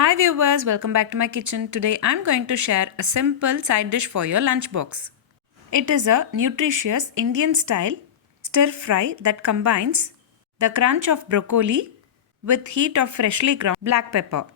Hi viewers, welcome back to my kitchen. Today I'm going to share a simple side dish for your lunchbox. It is a nutritious Indian style stir fry that combines the crunch of broccoli with heat of freshly ground black pepper.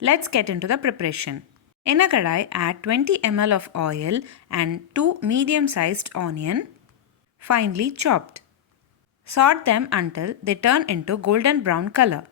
Let's get into the preparation. In a kadai, add 20 ml of oil and 2 medium-sized onion finely chopped. Saute them until they turn into golden brown color.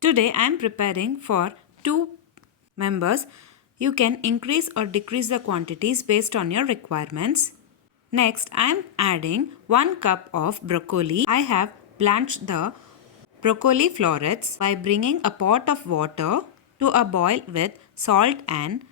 Today I am preparing for 2 members. You can increase or decrease the quantities based on your requirements. Next I am adding 1 cup of broccoli. I have blanched the broccoli florets by bringing a pot of water to a boil with salt and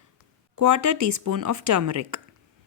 quarter teaspoon of turmeric.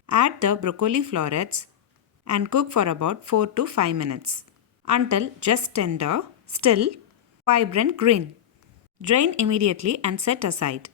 Add the broccoli florets and cook for about 4 to 5 minutes until just tender, still vibrant green. Drain immediately and set aside.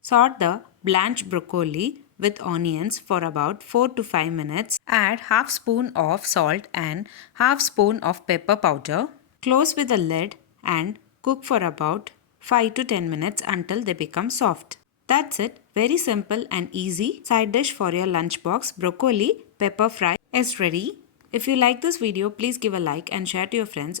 Saute the blanched broccoli with onions for about 4 to 5 minutes. Add half spoon of salt and half spoon of pepper powder. Close with a lid and cook for about 5 to 10 minutes until they become soft. That's it. Very simple and easy side dish for your lunchbox. Broccoli pepper fry is ready. If you like this video, please give a like and share to your friends.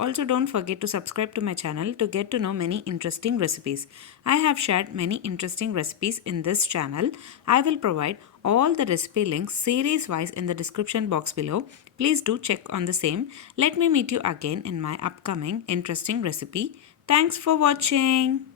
Also, don't forget to subscribe to my channel to get to know many interesting recipes. I have shared many interesting recipes in this channel. I will provide all the recipe links series wise in the description box below. Please do check on the same. Let me meet you again in my upcoming interesting recipe. Thanks for watching.